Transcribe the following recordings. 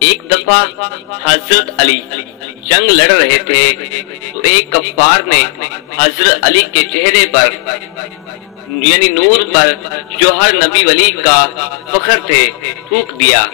ایک دفعہ حضرت علی جنگ لڑ رہے تھے تو ایک کفار نے حضرت علی کے چہرے پر یعنی نور پر جو ہر نبی ولی کا فخر تھے تھوک دیا۔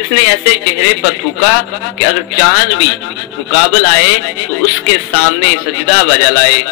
اس نے ایسے چہرے پر تھوکا کہ اگر چاند بھی مقابل آئے تو اس کے سامنے سجدہ بجا لائے،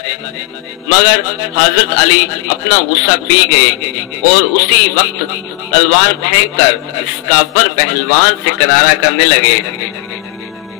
مگر حضرت علی اپنا غصہ پی گئے اور اسی وقت تلوار پھینک کر اس کافر پہلوان سے کنارہ کرنے لگے۔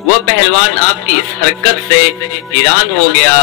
وہ پہلوان آپ کی اس حرکت سے حیران ہو گیا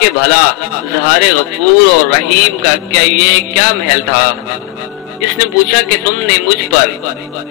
کہ بھلا ظہار غفور اور رحیم کا کیا محل تھا۔ اس نے پوچھا کہ تم نے مجھ پر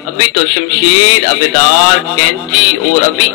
ابھی تو شمشیر، ابدار، کینچی اور ابھی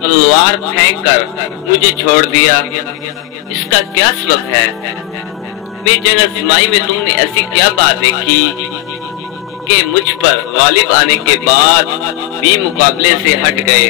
تلوار پھینک کر مجھے چھوڑ دیا، اس کا کیا سبب ہے؟ میری جنگ آزمائی میں تم نے ایسی کیا بات دیکھی کہ مجھ پر غالب آنے کے بعد بھی مقابلے سے ہٹ گئے؟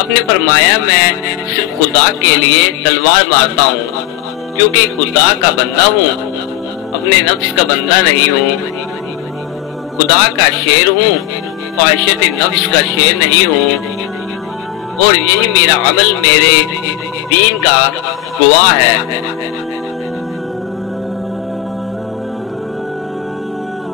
آپ نے فرمایا میں صرف خدا کے لیے تلوار مارتا ہوں، کیونکہ خدا کا بندہ ہوں، اپنے نفس کا بندہ نہیں ہوں، خدا کا شیر ہوں، خواہشات نفس کا شیر نہیں ہوں، اور یہی میرا عمل میرے دین کا گواہ ہے۔